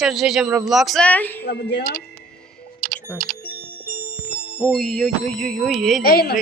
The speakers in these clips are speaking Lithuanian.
сейчас žaidžiam Robloxą. Labą dieną. Oi, Einam.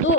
Du.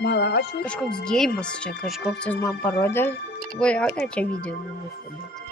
Malačių. Kažkoks gėjimas čia, kažkoks jis man parodė. Ką čia video nufilmuoti.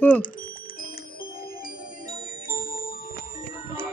Ko?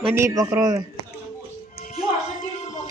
Mane pakrovė.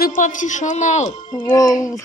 Ты профессионал. Wow.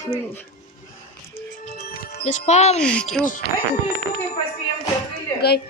Беспамятник. Гай.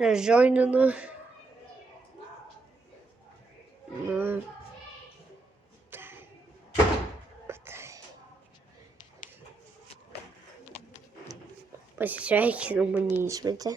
Žoininu. Pasisveikinau, mane išmetė.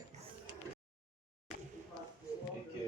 Iki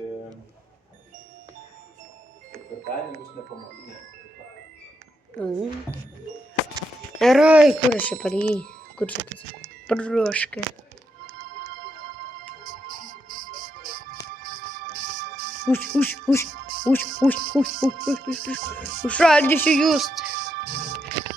ketvirtadienį bus nepamatyti. Eroj, kur aš čia palijai? Kur čia tas? Broška. Užšaldysiu jūs.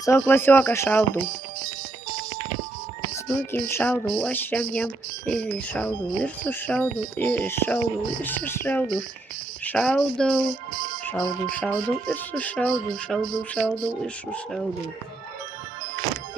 Savo klasioką šaudau. Snukį šaudau, aš jam šaudau ir sušaudau, ir šaudau, ir sušaudau. Šaudau ir sušaudau, šaudau ir sušaudau.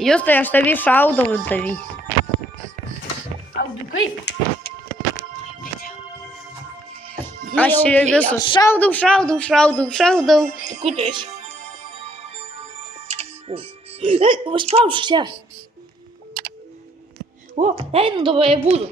Jūs tai aš tavį šaudau ant tavį. Audu kaip? Aš ir visus šaudau. Kur tu esi? Užspausk čia. O, einu dabar, я буду.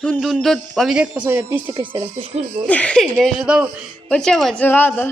Dun, pavydėk pas mane, pistikas yra. Iš kur buvo? Nežinau, o čia man atsirado.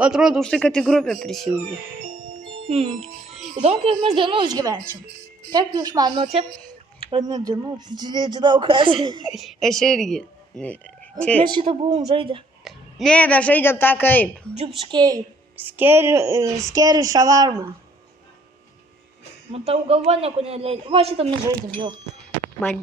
Man atrodo, už tai, kad į grupę prisijungi. Įdomu, kiek mes dienų išgyvensim. Kaip jūs manote? Ar ne dienų? Nežinau kas. Aš irgi. Mes šitą buvom žaidę. Ne, mes žaidėm tą kaip. Džiupskėjai. Skeri šavarmą. Man tau galva nieko neleidė. Va šitą mes žaidėm jau. Man.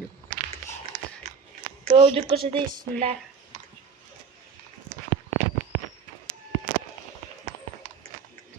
Tu audikas ateis, ne.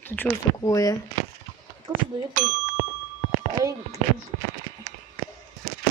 Tačiau sukuoja. Kur su dujukai? Ai,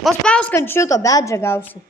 Paspausk ant šito, bedžą gausi.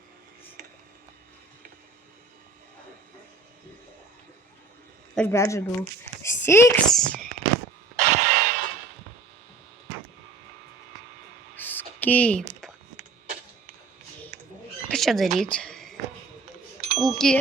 Aš bedžą gau. 6. Skip. Ką čia daryt? Kūkį.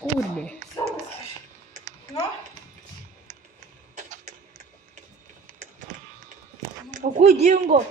Kūrė. o kur dingo?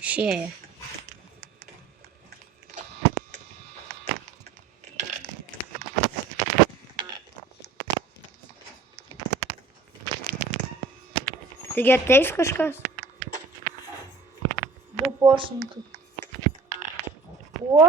Šėja. Taigi ateis kažkas? Du pošinkai. O,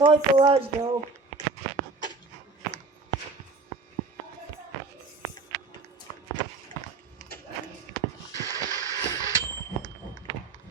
toj palaždėjau.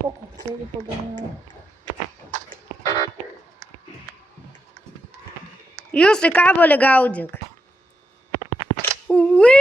O, kokteilį pagaminau. Jūs į kabolį gaudyk. Ui!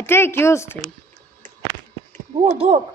Ateik jūs tai. Buvo daug.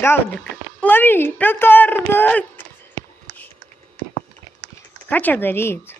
Gaudyk. Lavy, petardą. Ką čia daryt?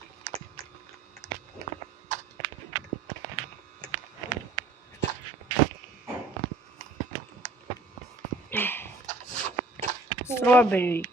Strawberry.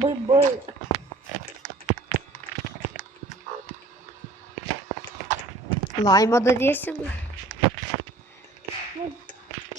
Bai. Laimą dadėsim.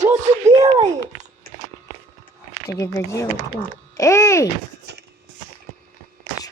Что ты делаешь? Taigi dadėjau ko? Ei!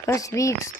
Kas vyksta?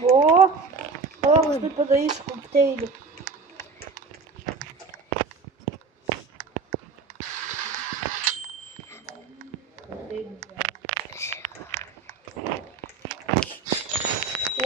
Vo. O, aš tai padarysiu kokteilį.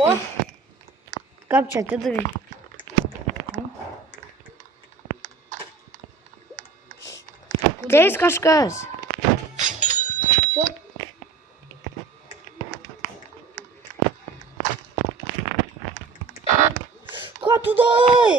O, Kam čia atidavai? Teis kažkas. čia. Ką tu darai?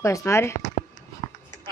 Ko jis nori?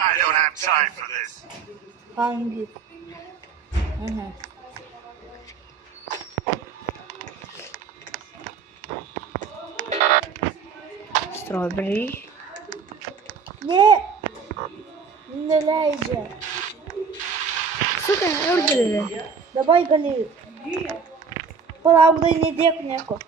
I don't have time for this. Hangi. Mhm. Strawberry. Ne. Neleidžia. Suka, orderį. Dabar gali. Palauk, dar nedėk nieko.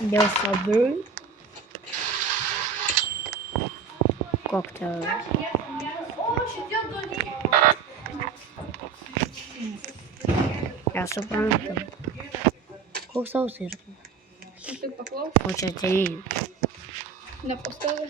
Dėl strawberry. Cocktail. Nesuprantu. Koks tau skirtumas? Tik paklaus, O čia tai. nepastovi.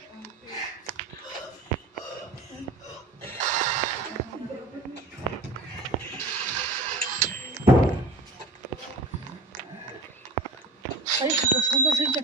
Ai, prašau, dar žaidžia.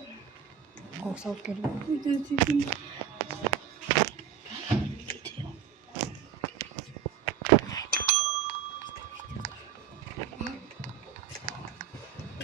Koks tau skirtumas?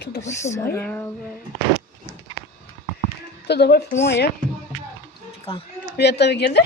Tu dabar filmuoji? Sarava. Tu dabar filmuoji? Ką? Jie tave girdi?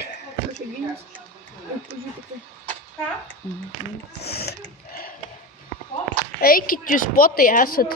Eikit, jūs botai esat.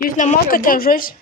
Jūs nemokate žaisti.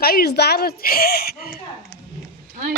Ką jūs darot? Ai,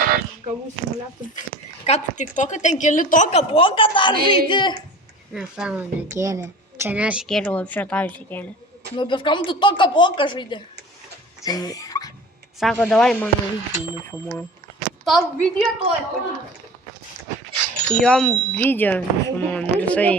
kavų simuliatorius. Ką tu tik toką ten keli toką bloką dar žaidi? Nesąmonė kėlė. Čia ne aš kėliau, o čia tau iškėlė. Nu, bet kam tu toką bloką žaidi? Sako, davai mano video nufilmuojam. Tau video tuoj. Jom video nufilmuojam visai.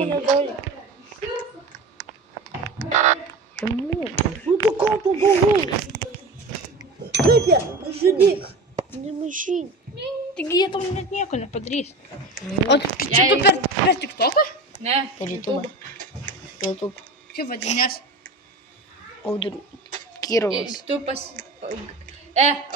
Čemu? Nu, tu ko tu galvoji? Kaip jie? Žudyk. Nemaišyk. Taigi jie tau net nieko nepadarys. O čia tu per TikToką? Ne, Per YouTube. YouTube. Kaip vadinės? Audrių. Kirovas. Tu pas...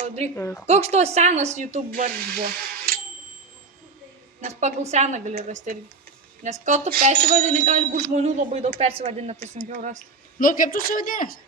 Audry, koks tavo senas YouTube vardas buvo? Nes pagal seną gali rasti irgi. Nes kol tu persivadini, gali būti žmonių labai daug persivadina, tai sunkiau rasti. Nu, kaip tu savadinės?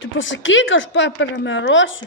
Tu pasakyk, aš paprenumeruosiu.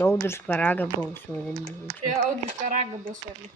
Audrius Paraga buvo suvadinimas. Čia Audrius Karaga bus irgi.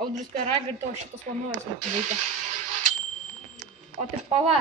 Audrius Karaga ir tavo šitas planuojas veikia. O tai pala,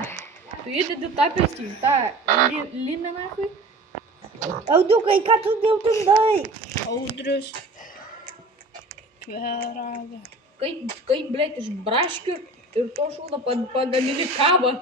tu įdedi tą pilstį, tą limenakui. Audiukai, ką tu dėl ten darai? Audrius Karaga. Kaip blėt, iš braškių ir to šūdo pagamini kavą.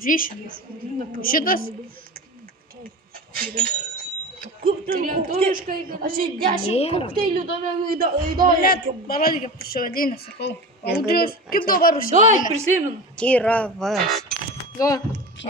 Žiūrėk, šitas. Kaip tu Lietuviškai Aš į 10 kokteilių daviau įdomu. Net, parodyk, kaip tu savadinės, sakau. Audrius, kaip dabar Oi, užsivadinės? prisimenu. Kirovas.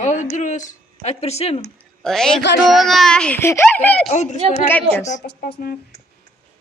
Audrius. Aš prisimenu. Eik tu, na. Audrius Kaip Karaga. tas? Paspasna.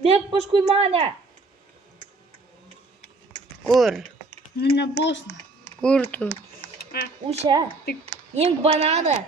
Bėg paskui mane. Kur? Nu, nebus. Kur tu? Uše. Imk bananą.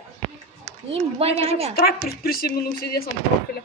Imk bananę. Traktorius prisimenu, sėdės ant profilio.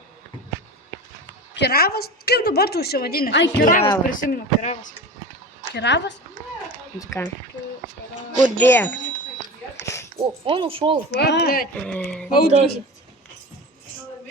Kiravas? Kaip dabar tu užsivadinės? Ai, Kiravas Kiravas. prisimenu, Kiravas. Kiravas? Ką? Kur bėgt? O nušol. Va, blėt. Audrius.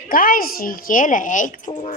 Ką jis įkėlė? Eik tu, na.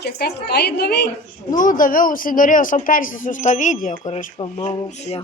Čia ką tu tą įdavai? Nu, daviau, jisai norėjo savo persisiųs tą video, kur aš filmavau su juo.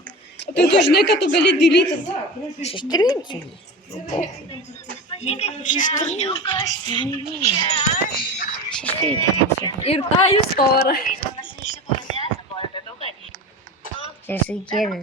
Tai tu žinai, kad tu gali deletit. Aš ištrinsiu. Ir tą istoriją. Čia jisai kėlė.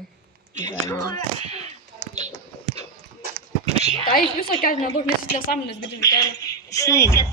Tai iš viso kelia nedaug, nes jis nesąmonės grįžti kelia.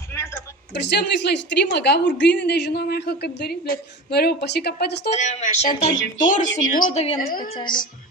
Prisimenu, jis live streamą gavo ir grinį nežinojau, kaip daryti, bet norėjau pasiką patestoti. Ten tą durų sumoda vieną specialią.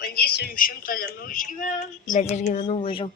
Bandysim 100 dienų išgyventi. Bet išgyvenau mažiau.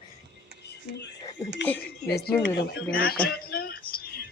Nes numiriau.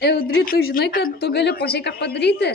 Audry, tu žinai, kad tu gali pasiką padaryti?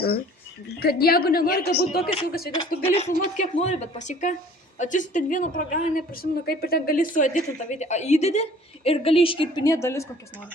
Kad jeigu nenori, kad būtų tokias ilgas videos, tu gali filmuoti kiek nori, bet pasiką. Atsisuti vieną programą, neprisimenu kaip ir ten gali sueditinti tą video. Įdedi ir gali iškirpinėti dalis kokias nori.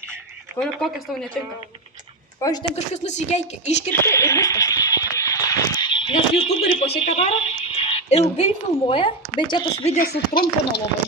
Kokias tau netinka. Pavyzdžiui, ten kažkas nusikeikia, iškirpi ir viskas. Nes youtuberiai pasiką daro, ilgai filmuoja, bet čia tas video sutrumpina labai.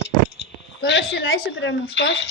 Tu įsileisi prie muškos.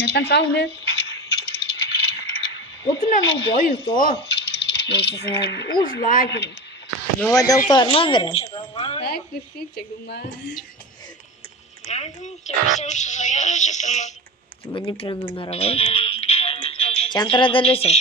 Net ten šaunė. O tu nenaudoji to. Užlagini. Nu, va dėl to ir numirė. Eik, kažkaip čia gilna. Tai visiems sužajelė čia pirma. Mane prenumeravai. Čia antra dalis jau.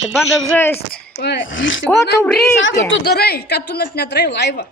Tai bandom žaisti. Ko tau Sako, reikia? tu darai, kad tu net nedarai laivą.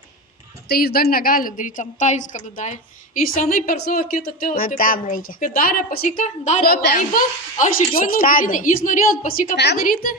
Tai jis dar negali daryti, tą jis kada darė. Jis senai per savo kitą tėvą. Man tam reikia. Kai darė pasiką, darė Ko ten? laivą, aš įdžiojau grinį, jis norėjo pasiką padaryti.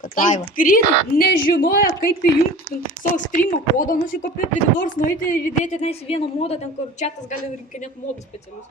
Kad Tas laiva. grinį nežinojo, kaip įjungti savo streamą kodą, nusikopiuoti ir dors nueiti ir įdėti nes vieną modą, ten kur chatas gali rinkinėti modus specialius.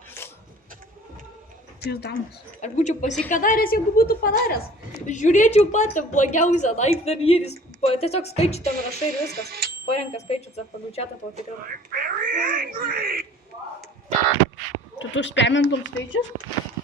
Pizdamas. Aš būčiau pasiką daręs, jeigu būtų padaręs. Žiūrėčiau patį blogiausią daiktą ir jis tiesiog skaičių ten rašai ir viskas. Parenka skaičių, tai pagal chatą tavo tikrai. Tu spemintum skaičius?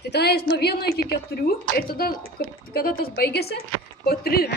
Tai tenais nuo 1 iki 4 ir tada, kada tas baigėsi, po 3.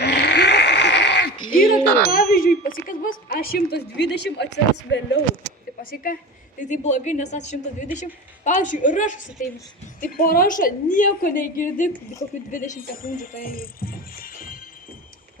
Yra ten pavyzdžiui pasikas bus, aš 120 atsiras vėliau. Tai pasika, tai blogai, nes aš 120. Pavyzdžiui, rašas ateina. Tai po rašą nieko negirdi, kokių 20 sekundžių, tai...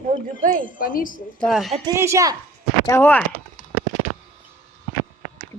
Naudikai, pamiršau. Ta. Ateini čia. Чего?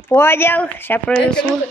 Понял, сейчас принесу.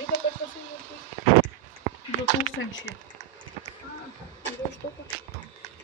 2000.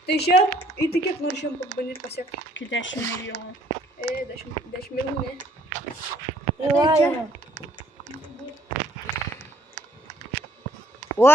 Tai šiam, į tai kiek nori šiam pabandyti pasiekti? Iki 10 milijonų. 10 milijonų, ne? Laima. О,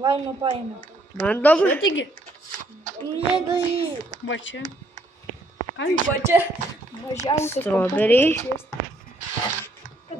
Laima paėmė. bandom. Taigi. Nedaryk. Va čia. Ką jūs Va čia mažiausias. Strawberry.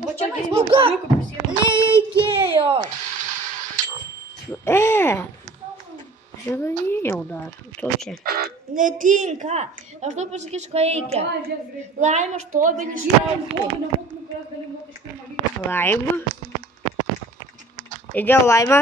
Va čia Luka! Nereikėjo. Žinau dar. Tu čia. Netinka. Aš tau pasakysiu, ką reikia. Laima, štobenį šaukti. Laima. Идем лайма.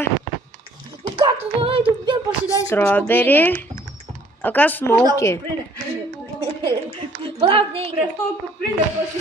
Nu ką tu darai, tu vėl pasileisi. Strawberry. O kas smoky? Palauk, nereikia. Prie to kuprinę pasi.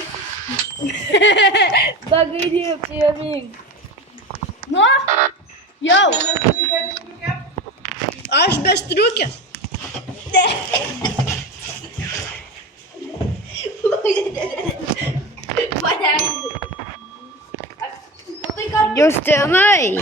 Bagaidėjau, priemink. Nu, jau. Aš be striukės. Justinai.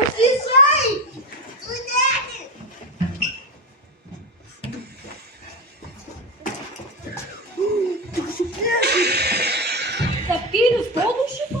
Užsisai. Sudėti. Septynis kodus šito?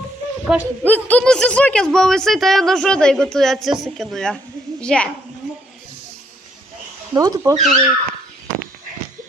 Tu nusisukęs buvai, jisai tave nužudo, jeigu tu atsisuki nuo jo. Žiūrėk. Nu, tu pasakai.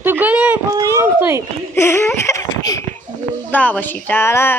Tu galėjai padaryti taip. Davo šį telą.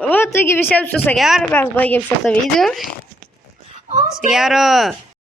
O, taigi visiems viso gero, mes baigėm šitą video. Viso gero.